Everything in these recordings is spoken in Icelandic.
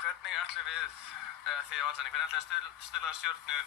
Hvernig ætlum við, þið á Alzheimer, hvernig ætlum við að stilla stjörnu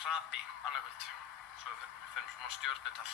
hrapi annað kvöld? Svo við fyrir svona stjörnutal.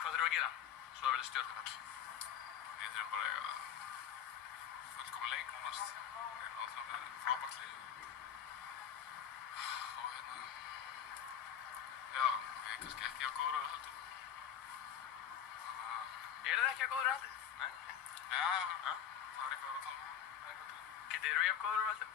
Hvað þurfum við að gera? Svo það verður stjörnutal. Við þurfum bara að eiga fullkominn leik nánast. Við erum alltaf með frábært lið. Og já, við erum kannski ekki á góðra heldur. Eru þið ekki á góðra heldur? Nei? Já, það er eitthvað að tala um. Eru við jafn góður úr völdum?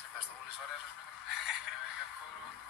Sem best að Óli svarja þessu spurningu. Erum við jafn góður úr völdum?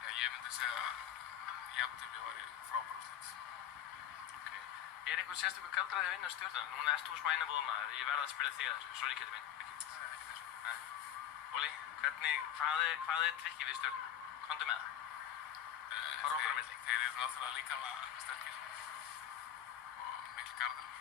Já, ég myndi segja að jafntefli væri frábær úrslit. Ok. Er einhver sérstakur galdraði að vinna stjörnuna? Núna ert þú smá innanbúðarmaður, ég verð að spyrja þig að þessu. Sorry, Kiddi minn. Nei, ekki þessu. Nei. Óli, hvað er trikkið við stjörnuna? Komdu með það. Hvað rókar á milli? Þeir eru náttúrulega líkamlega sterkir og miklir garðarar.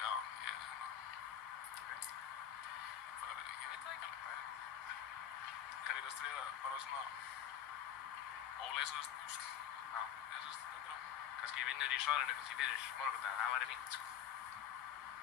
Já, ég veit það ekki alveg. Það virðast vera bara svona óleysanlegt púsl. Já. Kannski vinnur í svarinu kannski fyrir morgundaginn, það væri fínt, sko.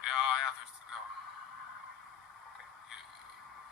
Já, þú veist, já. Ok.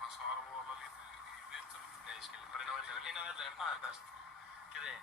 Man svarar voðalega lítið í viðtölum. Nei, ég skil. Bara inn á vellinum, það er best. Geti,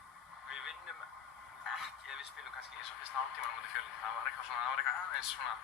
við vinnum ekki ef við spilum kannski eins og fyrsta hálftímann á móti Fjölni. Það var eitthvað aðeins svona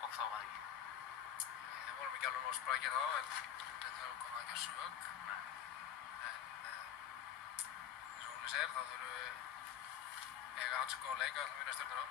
og þá var það ekki. Við vorum ekki alveg nóg sprækir þá, en þetta kom ekki að sög. Nei. En eins og Óli segir, þá þurfum við eiga ansi góðan leik að vinna stjörnuna.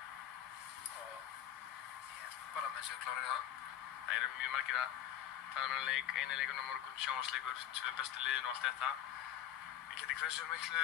Og ég held bara að menn séu klárir í það. Það eru mjög margir að tala um leik, eini leikurinn á morgun, sjónvarpsleikur, tvö bestu liðin og allt þetta. Ég geti hversu miklu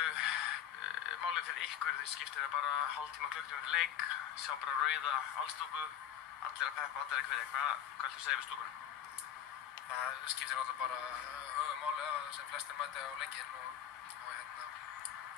málið fyrir ykkur, þið skiptir það bara hálftíma klukktíma fyrir leik, sjá bara rauða allstúku. Allir að peppa, allir að kveðja. Hvað ætlum að segja við stúkuna? Það skiptir náttúrulega bara höfuðmáli að sem flestir mæti á leikinn og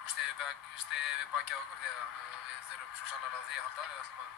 stiði við baki á okkur því að við þurfum svo sannarlega á því að halda. Við ætlum að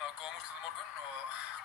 ná góðum úrslit á morgun og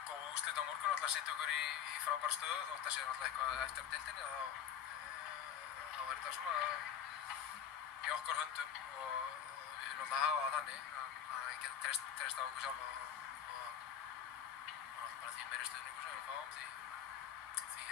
góð úrslit á morgun ætla að setja okkur í frábær stöðu þótt að sé náttúrulega eitthvað eftir á deildinni þá er þetta svona í okkar höndum og við viljum náttúrulega hafa það þannig að við getum treyst á okkur sjálfa og bara því meiri stuðningur sem við fáum því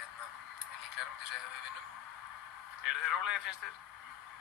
er líklega myndi segja að við vinnum. Eru þið rólegir, finnst þér?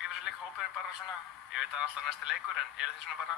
Yfir þessu leik hópurinn bara svona, ég veit að alltaf næsti leikur, en eru þið svona bara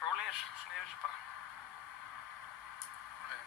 rólegir, svona yfir þessu bara? Rólegir?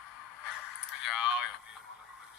Já, ég er alveg rólegir.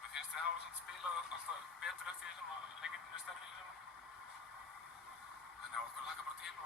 Mér finnst þið hafa spilað alltaf betur eftir því sem að leikirinn er stærri sem þannig að okkur hlakkar bara til og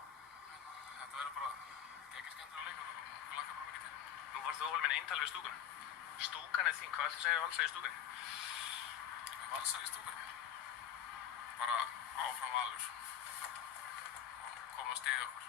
þetta verður bara geggjur skemmtilegur leikur og okkur hlakkar bara mikið til. Nú varst þú Óli minn eintal við stúkuna. Stúkan er þín, hvað ættu að segja Valsa í stúkunni? Valsa í stúkunni? Bara áfram Valur og koma að styðja okkur.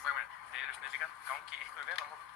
Strákar mínir, þið eru snillingar, gangi ykkur vel á morgun.